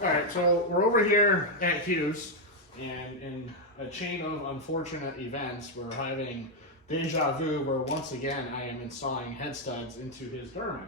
Alright, so we're over here at Hugh's, and in a chain of unfortunate events, we're having deja vu where once again I am installing head studs into his Duramax.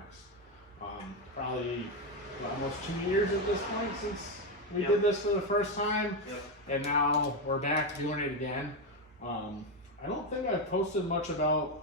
Probably almost 2 years at this point since we did this for the first time, and now we're back doing it again. I don't think I've posted much about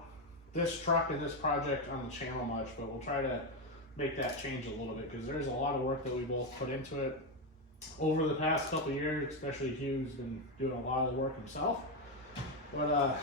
this truck and this project on the channel much, but we'll try to make that change a little bit because there's a lot of work that we both put into it over the past couple of years. Especially Hugh's been doing a lot of the work himself, but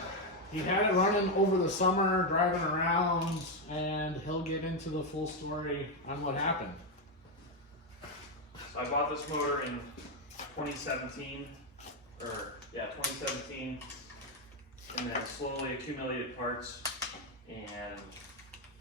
he had it running over the summer, driving around, and he'll get into the full story on what happened. So I bought this motor in 2017, and then slowly accumulated parts and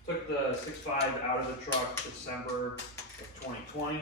took the 65 out of the truck December of 2020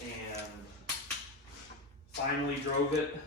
and finally drove it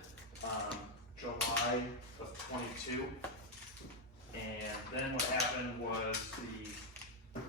July of 22. And then what happened was the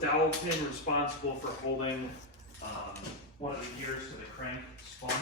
dowel pin responsible for holding one of the gears to the crank spun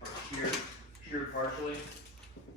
or sheared partially,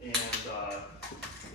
and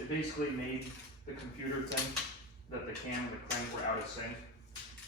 it basically made the computer think that the cam and the crank were out of sync,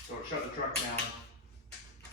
so it shut the truck down.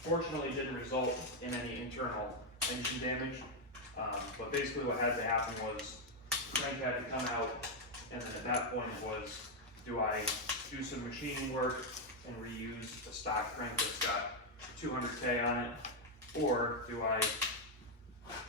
Fortunately, it didn't result in any internal engine damage, but basically what had to happen was the crank had to come out, and then at that point it was, do I do some machining work and reuse a stock crank that's got 200K on it, or do I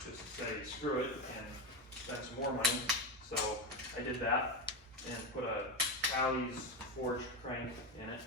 just say screw it and spend some more money? So I did that and put a Callie's forged crank in it,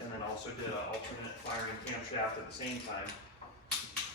and then also did an alternate firing camshaft at the same time.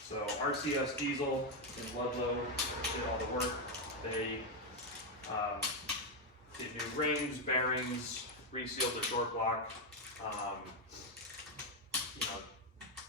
So RCS Diesel in Ludlow did all the work. They did new rings, bearings, resealed the short block.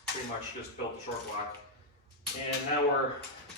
Pretty much just built the short block. And now we're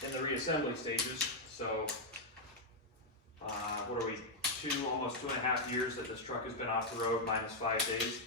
in the reassembly stages. So what are we, almost 2.5 years that this truck has been off the road, minus 5 days.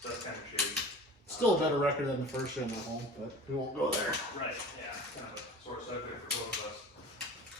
So that's kind of shitty. Still a better record than the first gen at home, but we won't go there. Right, yeah, kind of a sore subject for both of us.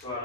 But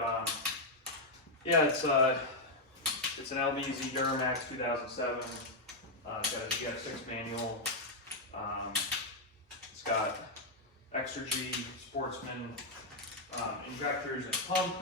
yeah, it's an LBZ Duramax 2007. It's got a GF6 manual. It's got Exergy Sportsman injectors and pump.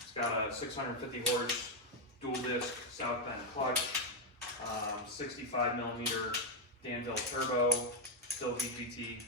It's got a 650 horse dual disc south bend clutch, 65mm Danville turbo, still VGT.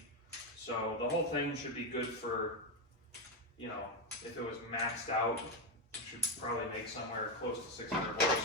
So the whole thing should be good for, if it was maxed out, it should probably make somewhere close to 600 horse.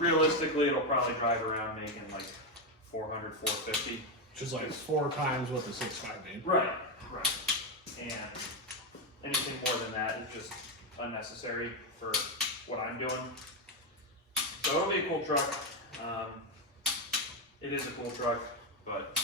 Realistically, it'll probably drive around making like 400, 450. Which is like 4 times what the 65 made. Right. And anything more than that is just unnecessary for what I'm doing. So it'll be a cool truck. It is a cool truck, but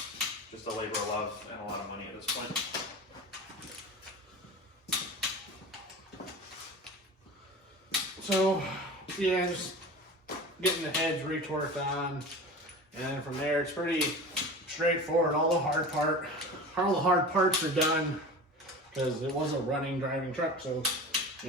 just a labor of love and a lot of money at this point. So yeah, just getting the heads retorqued on, and then from there it's pretty straightforward. All the hard parts are done because it was a running driving truck. So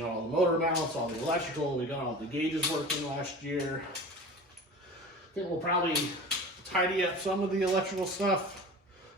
all the motor mounts, all the electrical, we got all the gauges working last year. I think we'll probably tidy up some of the electrical stuff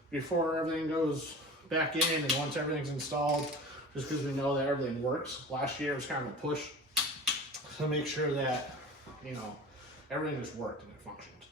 before everything goes back in and once everything's installed, just because we know that everything works. Last year was kind of a push to make sure that everything just worked and it functioned.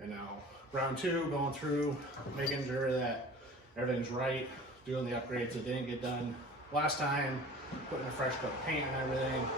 And now round 2, going through, making sure that everything's right, doing the upgrades that didn't get done last time, putting a fresh coat of paint and everything,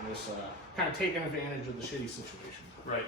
and just kind of taking advantage of the shitty situation. Right.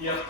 Yep.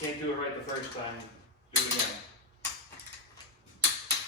Can't do it right the first time, do it again.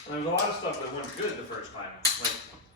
And there's a lot of stuff that went good the first time. Like,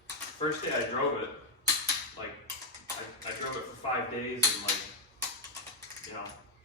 first day I drove it, I drove it for 5 days and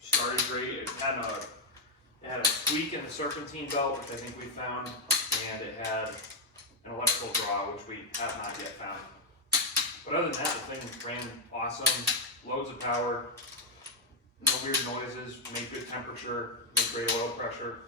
started great. It had a squeak in the serpentine belt, which I think we found, and it had an electrical draw, which we have not yet found. But other than that, the thing ran awesome, loads of power, no weird noises, make good temperature, make great oil pressure.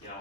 You know,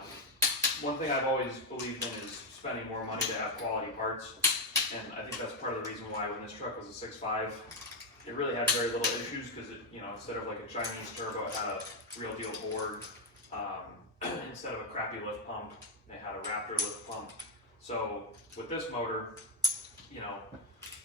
one thing I've always believed in is spending more money to have quality parts, and I think that's part of the reason why when this truck was a 6.5, it really had very little issues because it, you know, instead of like a Chinese turbo, it had a real deal board. Instead of a crappy lift pump, they had a Raptor lift pump. So with this motor, you know,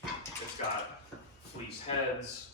it's got fleece heads,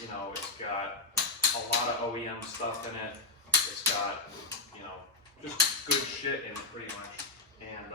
you know, it's got a lot of OEM stuff in it. It's got, you know, just good shit in it pretty much. And,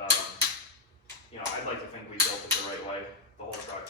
you know, I'd like to think we built it the right way, the whole truck.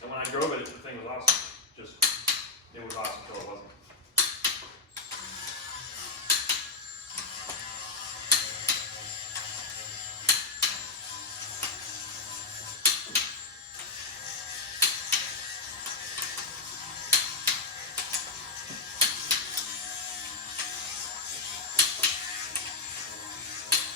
And when I drove it, the thing was awesome. Just, it was awesome until it wasn't.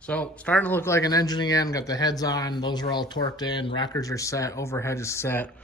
So starting to look like an engine again. Got the heads on. Those are all torqued in. Rockers are set. Overhead is set.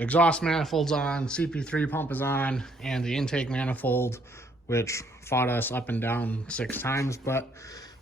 Exhaust manifold's on. CP3 pump is on. And the intake manifold, which fought us up and down 6 times. But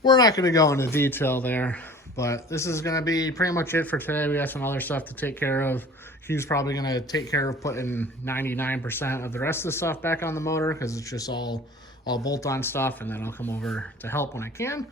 we're not going to go into detail there. But this is going to be pretty much it for today. We got some other stuff to take care of. Hugh's probably going to take care of putting 99% of the rest of the stuff back on the motor because it's just all bolt-on stuff. And then I'll come over to help when I can.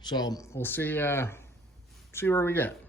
So we'll see where we get.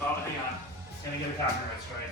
Oh, hang on. Gonna get a copyright strike.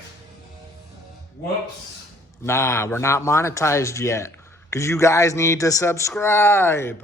Whoops. Nah, we're not monetized yet because you guys need to subscribe.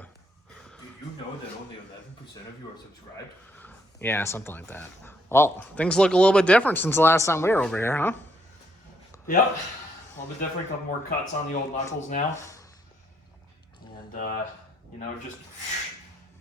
Did you know that only 11% of you are subscribed? Yeah, something like that. Well, things look a little bit different since the last time we were over here, huh? Yep. A little bit different. Couple more cuts on the old knuckles now. And, you know, just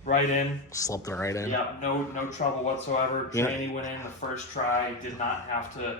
right in. Slipped it right in. Yeah, no trouble whatsoever. Yeah. Tranny went in the first try. Did not have to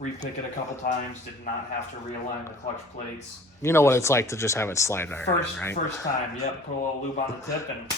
repick it a couple times. Did not have to realign the clutch plates. You know what it's like to just have it slide right in, right? First time, yep. Put a little lube on the tip and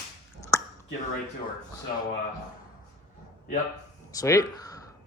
give it right to her. So, yep. Sweet.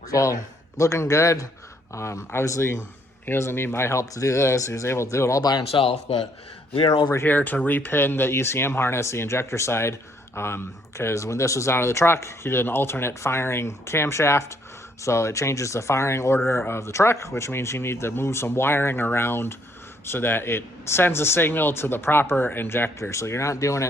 So, looking good. Obviously, he doesn't need my help to do this. He's able to do it all by himself, but we are over here to repin the ECM harness, the injector side, because when this was out of the truck, he did an alternate firing camshaft, so it changes the firing order of the truck, which means you need to move some wiring around so that it sends a signal to the proper injector. So you're not doing it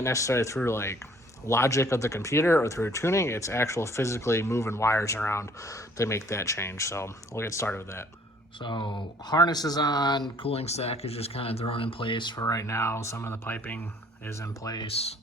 necessarily through like logic of the computer or through tuning. It's actual physically moving wires around to make that change. So we'll get started with that. So harness is on, cooling stack is just kind of thrown in place for right now. Some of the piping is in place.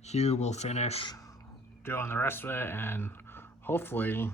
Hugh will finish doing the rest of it, and hopefully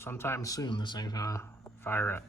sometime soon this thing's gonna fire up.